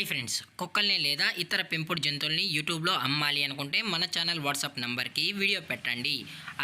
Hi friends, కుక్కల్ని లేదా ఇతర పెంపుడు జంతువుల్ని యూట్యూబ్లో అమ్మాలి అనుకుంటే మన ఛానల్ వాట్సాప్ నెంబర్కి వీడియో పెట్టండి.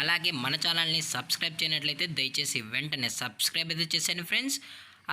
అలాగే మన ఛానల్ని సబ్స్క్రైబ్ చేయనట్లయితే దయచేసి వెంటనే సబ్స్క్రైబ్ అయితే చేసేయండి ఫ్రెండ్స్.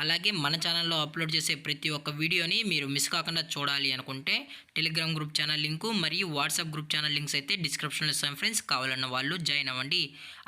అలాగే మన ఛానల్లో అప్లోడ్ చేసే ప్రతి ఒక్క వీడియోని మీరు మిస్ కాకుండా చూడాలి అనుకుంటే టెలిగ్రామ్ గ్రూప్ ఛానల్ లింకు మరియు వాట్సాప్ గ్రూప్ ఛానల్ లింక్స్ అయితే డిస్క్రిప్షన్లో ఇస్తాను ఫ్రెండ్స్. కావాలన్న వాళ్ళు జాయిన్ అవ్వండి.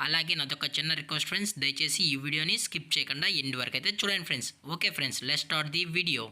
అలాగే నాదొక చిన్న రిక్వెస్ట్ ఫ్రెండ్స్, దయచేసి ఈ వీడియోని స్కిప్ చేయకుండా ఎండ్ వరకు అయితే చూడండి friends. Okay friends, let's start the video.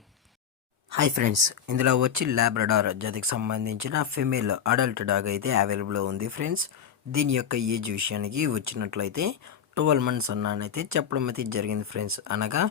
Hi friends, ఇందులో వచ్చి లాబ్రడార్ జాతికి సంబంధించిన ఫీమేల్ అడల్ట్ డాగ్ అయితే అవైలబుల్ ఉంది ఫ్రెండ్స్. దీని యొక్క ఏజ్ విషయానికి వచ్చినట్లయితే 12 months అన్నానైతే చెప్పడం అయితే జరిగింది ఫ్రెండ్స్. అనగా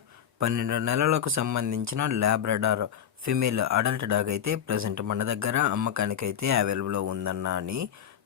12 నెలలకు సంబంధించిన లాబ్రడార్ ఫీమేల్ అడల్ట్ డాగ్ అయితే ప్రజెంట్ మన దగ్గర అమ్మకానికి అయితే అవైలబుల్ ఉందన్న అని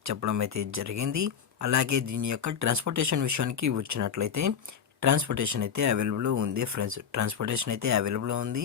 చెప్పడం అయితే జరిగింది. అలాగే దీని యొక్క ట్రాన్స్పోర్టేషన్ విషయానికి వచ్చినట్లయితే ట్రాన్స్పోర్టేషన్ అయితే అవైలబుల్ ఉంది ఫ్రెండ్స్. ట్రాన్స్పోర్టేషన్ అయితే అవైలబుల్ ఉంది.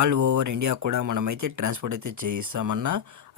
ఆల్ ఓవర్ ఇండియా కూడా మనమైతే ట్రాన్స్పోర్ట్ అయితే చేయిస్తామన్నా.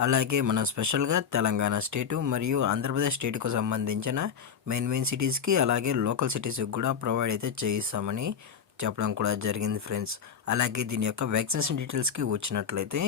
అలాగే మనం స్పెషల్గా తెలంగాణ స్టేటు మరియు ఆంధ్రప్రదేశ్ స్టేట్కు సంబంధించిన మెయిన్ సిటీస్కి అలాగే లోకల్ సిటీస్కి కూడా ప్రొవైడ్ అయితే చేయిస్తామని చెప్పడం కూడా జరిగింది ఫ్రెండ్స్. అలాగే దీని యొక్క వ్యాక్సినేషన్ డీటెయిల్స్కి వచ్చినట్లయితే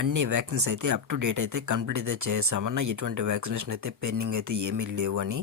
అన్ని వ్యాక్సిన్స్ అయితే అప్ టు డేట్ అయితే కంప్లీట్ అయితే చేస్తామన్నా. ఎటువంటి వ్యాక్సినేషన్ అయితే పెండింగ్ అయితే ఏమీ లేవు అని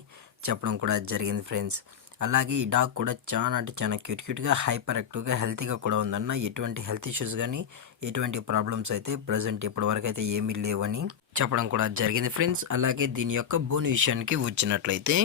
చెప్పడం కూడా జరిగింది ఫ్రెండ్స్. అలాగే ఈ డాగ్ కూడా చాలా క్యూట్గా హైపర్ యాక్టివ్గా హెల్తీగా కూడా ఉందన్న. ఎటువంటి హెల్త్ ఇష్యూస్ కానీ ఎటువంటి ప్రాబ్లమ్స్ అయితే ప్రజెంట్ ఇప్పటివరకు అయితే ఏమీ లేవని చెప్పడం కూడా జరిగింది ఫ్రెండ్స్. అలాగే దీని యొక్క బోన్ విషయానికి వచ్చినట్లయితే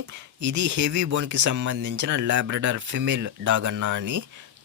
ఇది హెవీ బోన్కి సంబంధించిన లాబ్రడార్ ఫిమేల్ డాగ్ అన్న అని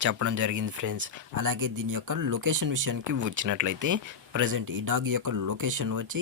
చెప్పడం జరిగింది ఫ్రెండ్స్. అలాగే దీని యొక్క లొకేషన్ విషయానికి వచ్చినట్లయితే ప్రజెంట్ ఈ డాగ్ యొక్క లొకేషన్ వచ్చి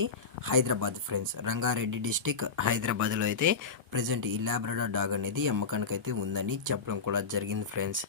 హైదరాబాద్ ఫ్రెండ్స్. రంగారెడ్డి డిస్టిక్ హైదరాబాద్లో అయితే ప్రజెంట్ ఈ లాబ్రడార్ డాగ్ అనేది అమ్మకానికి అయితే ఉందని చెప్పడం కూడా జరిగింది ఫ్రెండ్స్.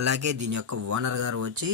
అలాగే దీని యొక్క ఓనర్ గారు వచ్చి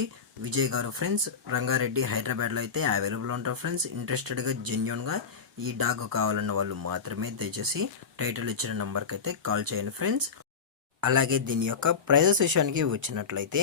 విజయ్ గారు ఫ్రెండ్స్. రంగారెడ్డి హైదరాబాద్లో అయితే అవైలబుల్ ఉంటారు ఫ్రెండ్స్. ఇంట్రెస్టెడ్గా జెన్యున్గా ఈ డాగ్ కావాలన్న వాళ్ళు మాత్రమే దయచేసి టైటిల్ ఇచ్చిన నెంబర్కి అయితే కాల్ చేయండి ఫ్రెండ్స్. అలాగే దీని యొక్క ప్రైజెస్ విషయానికి వచ్చినట్లయితే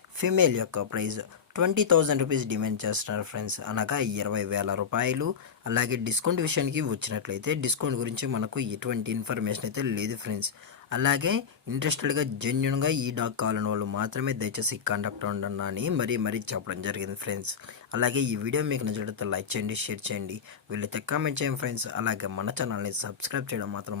ఫీమేల్ యొక్క ప్రైజ్ 20,000 రూపీస్ డిమాండ్ చేస్తున్నారు ఫ్రెండ్స్. అనగా 20,000 రూపాయలు. అలాగే డిస్కౌంట్ విషయానికి వచ్చినట్లయితే డిస్కౌంట్ గురించి మనకు ఎటువంటి ఇన్ఫర్మేషన్ అయితే లేదు ఫ్రెండ్స్. అలాగే ఇంట్రెస్టెడ్గా జెన్యున్గా ఈ డాగ్ కావాలని వాళ్ళు మాత్రమే దయచేసి కాంటాక్ట్ అవ్వండి అని మరీ చెప్పడం జరిగింది ఫ్రెండ్స్. అలాగే ఈ వీడియో మీకు నచ్చినట్లయితే లైక్ చేయండి, షేర్ చేయండి, వీళ్ళైతే కామెంట్ చేయండి ఫ్రెండ్స్. అలాగే మన ఛానల్ని సబ్స్క్రైబ్ చేయడం మాత్రం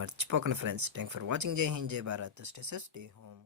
మర్చిపోకండి ఫ్రెండ్స్. Thanks for watching. జై హింద్, జై Bharat, stay safe, stay home.